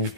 Hello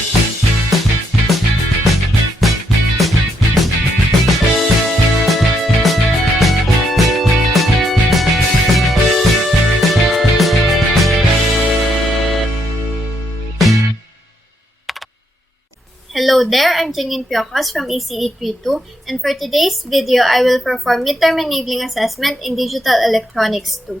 there, I'm Jingin Piocos from ECE 32, and for today's video, I will perform midterm enabling assessment in Digital Electronics 2.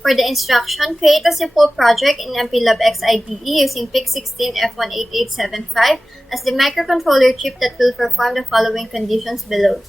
For the instruction, create a simple project in MPLabX IDE using PIC16 F18875 as the microcontroller chip that will perform the following conditions below.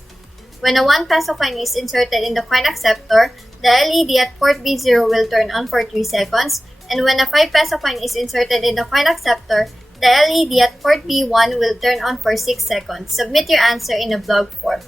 When a 1 peso coin is inserted in the coin acceptor, the LED at port B0 will turn on for 3 seconds, and when a 5 peso coin is inserted in the coin acceptor, the LED at port B1 will turn on for 6 seconds. Submit your answer in a blog form.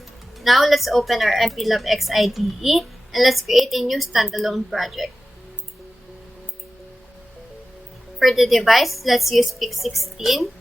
Now let's open our MPLabX IDE and let's create a new standalone project. For the device, let's use PIC16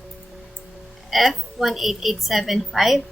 F18875,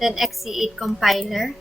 then XC8 compiler,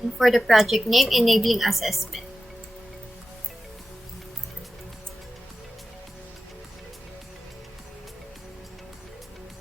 and for the project name, Enabling Assessment.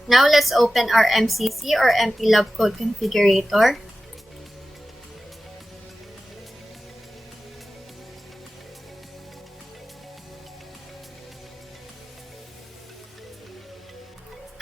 Now let's open our MCC or MPLab Code Configurator.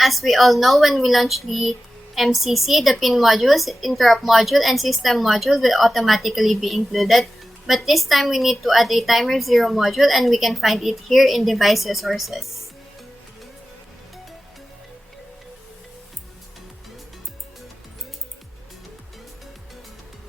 As we all know, when we launch the MCC, the pin modules, interrupt module, and system module will automatically be included. But this time we need to add a TIMER0 module, and we can find it here in Device Resources.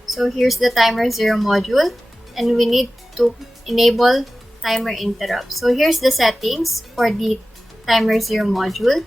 So here's the TIMER0 module, and we need to enable timer interrupt. So here's the settings for the TIMER0 module.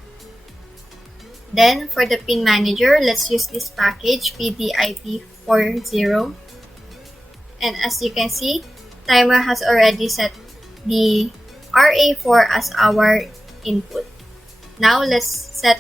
Then for the pin manager, let's use this package PDIP40. And as you can see, timer has already set the RA4 as our input. Now let's set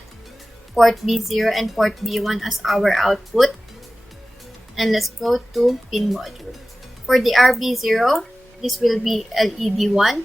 port B0 and port B1 as our output. And let's go to pin module. For the RB0, this will be LED1.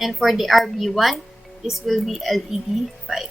And for the RB1, this will be LED5.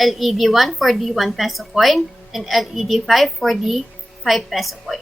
LED1 for the 1 peso coin and LED5 for the 5 peso coin.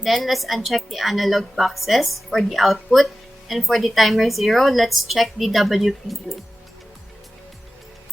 Then let's uncheck the analog boxes for the output. And for the TIMER0, let's check the WPU.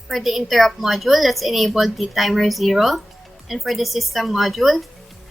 For the interrupt module, let's enable the TIMER0. And for the system module,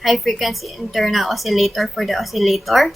high frequency internal oscillator for the oscillator,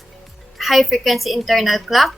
high frequency internal clock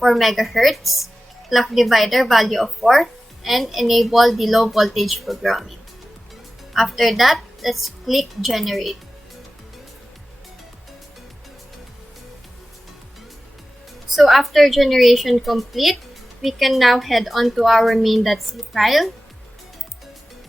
4 MHz, clock divider value of 4, and enable the low voltage programming. After that, let's click generate. So after generation complete, we can now head on to our main.c file.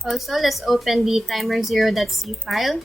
Also, let's open the TIMER0.c file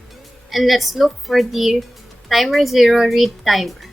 and let's look for the TIMER0 read timer.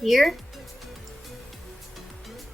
Here,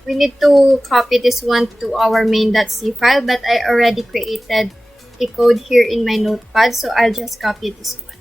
we need to copy this one to our main.c file, but I already created a code here in my notepad, so I'll just copy this one.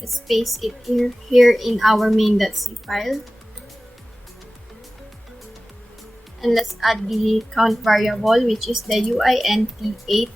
Let's paste it here in our main.c file. And let's add the count variable, which is the uint8t.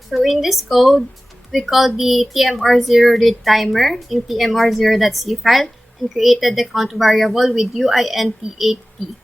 So in this code, we called the TIMER0 read timer in TIMER0.c file and created the count variable with uint8t.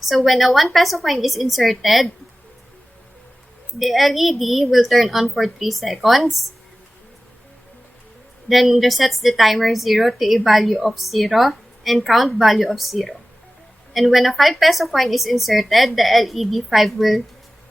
So when a 1 peso coin is inserted, the LED will turn on for 3 seconds. Then resets the TIMER0 to a value of 0 and count value of 0. And when a 5 peso coin is inserted, the LED5 will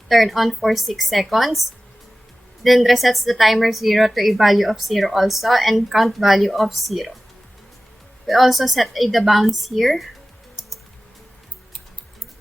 turn on for 6 seconds. Then resets the TIMER0 to a value of 0 also and count value of 0. We also set the bounds here,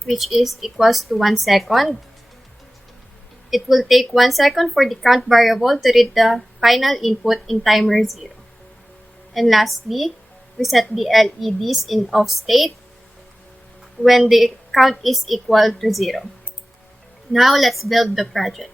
which is equals to 1 second. It will take 1 second for the count variable to read the final input in TIMER0. And lastly, we set the LEDs in off state when the count is equal to 0. Now let's build the project.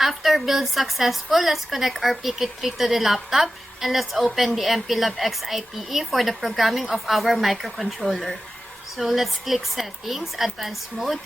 After build successful, let's connect our PK3 to the laptop and let's open the MPLabX IPE for the programming of our microcontroller. So let's click Settings, Advanced Mode.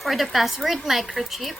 For the password, microchip.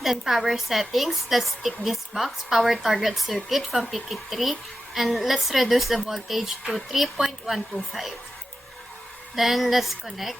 Then power settings, let's tick this box, power target circuit from PK3, and let's reduce the voltage to 3.125. Then let's connect.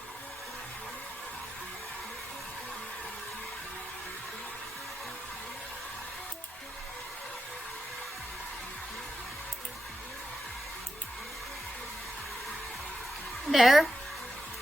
There,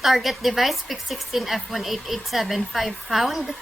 target device PIC16F18875 found.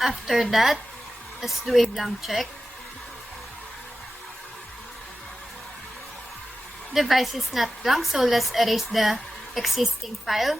After that, let's do a blank check. Device is not blank, so let's erase the existing file.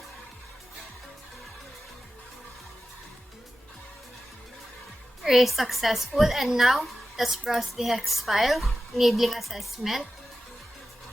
Erase successful, and now let's browse the hex file, enabling assessment.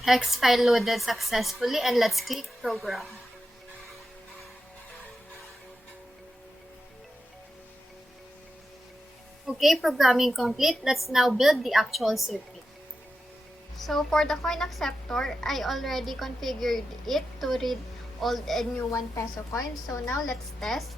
Hex file loaded successfully, and let's click Program. Okay, programming complete. Let's now build the actual circuit. So for the coin acceptor, I already configured it to read old and new 1 peso coin. So now let's test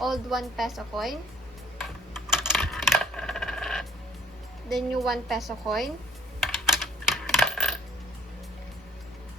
old 1 peso coin, the new 1 peso coin,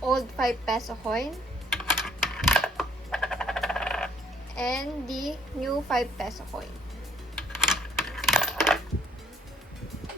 old 5 peso coin, and the new 5 peso coin.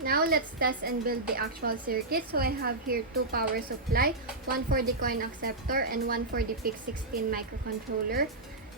Now let's test and build the actual circuit. So I have here 2 power supply, one for the coin acceptor and one for the PIC16 microcontroller.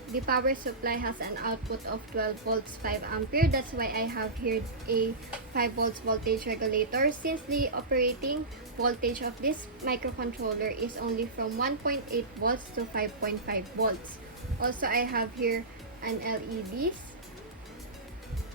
The power supply has an output of 12 volts 5 ampere. That's why I have here a 5 volts voltage regulator, since the operating voltage of this microcontroller is only from 1.8 volts to 5.5 volts. Also, I have here an LEDs,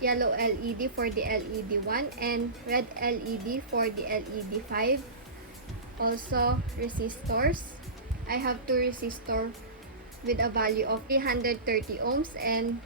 yellow LED for the LED 1 and red LED for the LED 5. Also, resistors. I have 2 resistors with a value of 330 ohms and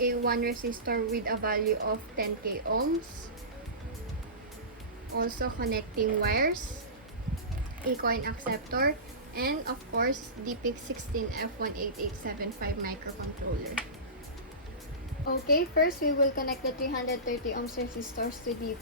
a 1 resistor with a value of 10k ohms. Also, connecting wires, a coin acceptor, and of course the PIC16F18875 microcontroller. Okay, first we will connect the 330 ohms resistors to the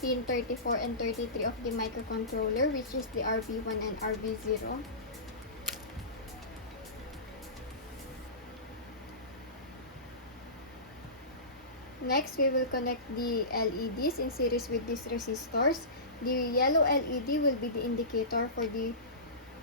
pin 34 and 33 of the microcontroller, which is the RB1 and RB0. Next, we will connect the LEDs in series with these resistors. The yellow LED will be the indicator for the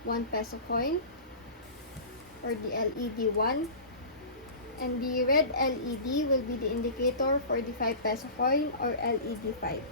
1 peso coin, or the LED 1. And the red LED will be the indicator for the 5 peso coin, or LED 5.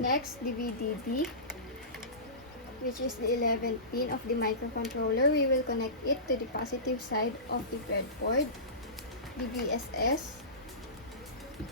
Next, the VDD, which is the 11th pin of the microcontroller. We will connect it to the positive side of the breadboard. The VSS,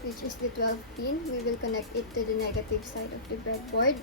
which is the 12th pin, we will connect it to the negative side of the breadboard.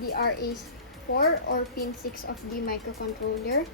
The RA4, or pin 6 of the microcontroller,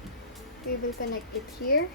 we will connect it here.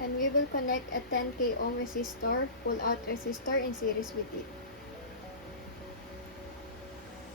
And we will connect a 10k ohm resistor, pull-out resistor, in series with it.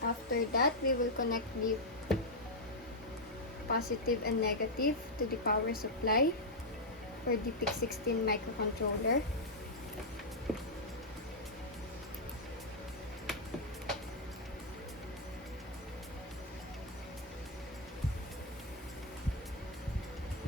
After that, we will connect the positive and negative to the power supply for the PIC16 microcontroller.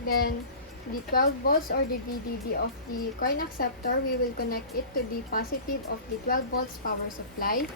Then the 12 volts, or the VDD of the coin acceptor, we will connect it to the positive of the 12 volts power supply.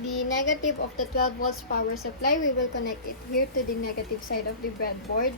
The negative of the 12 volts power supply, we will connect it here to the negative side of the breadboard.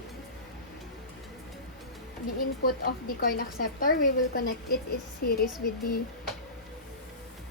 The input of the coin acceptor, we will connect it in series with the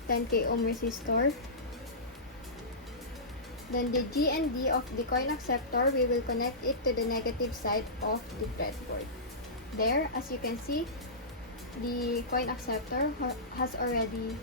10k ohm resistor. Then the G and D of the coin acceptor, we will connect it to the negative side of the breadboard. There, as you can see, the coin acceptor has already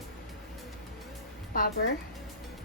power.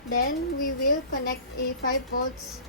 Then we will connect a 5 volts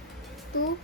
to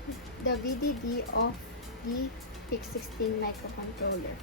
the VDD of the PIC16 microcontroller.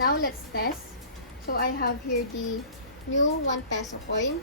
Now let's test. So I have here the new 1 peso coin.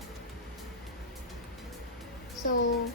So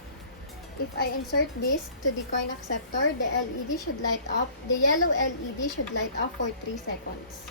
if I insert this to the coin acceptor, the LED should light up. The yellow LED should light up for 3 seconds.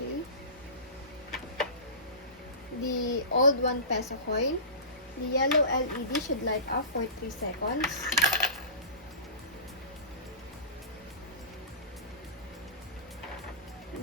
Okay. The old 1 peso coin, the yellow LED should light up for 3 seconds.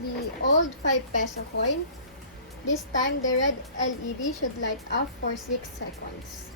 The old 5 peso coin, this time the red LED should light up for 6 seconds.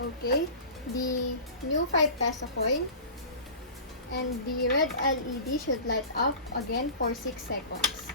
Okay, the new 5 peso coin and the red LED should light up again for 6 seconds.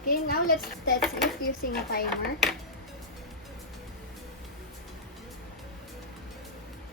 Okay, now let's test it using a timer.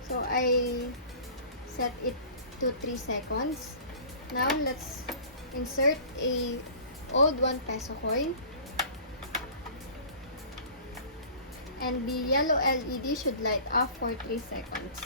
So I set it to 3 seconds. Now let's insert a old 1 peso coin. And the yellow LED should light up for 3 seconds.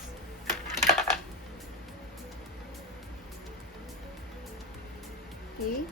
Okay.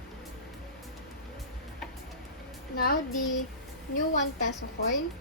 Now the new 1 peso coin,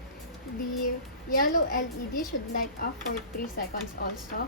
the yellow LED should light up for 3 seconds also.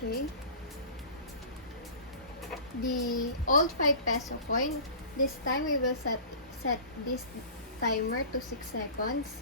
Okay. The old 5 peso coin, this time we will set this timer to 6 seconds.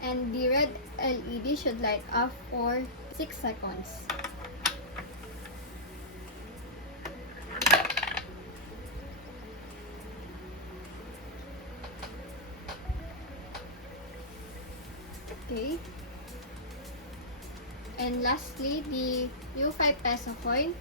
And the red LED should light up for 6 seconds. Okay. And lastly, the new 5 peso coin,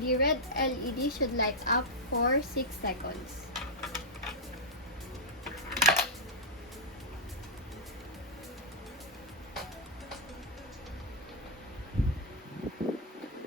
the red LED should light up for 6 seconds.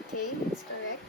Okay, that's correct.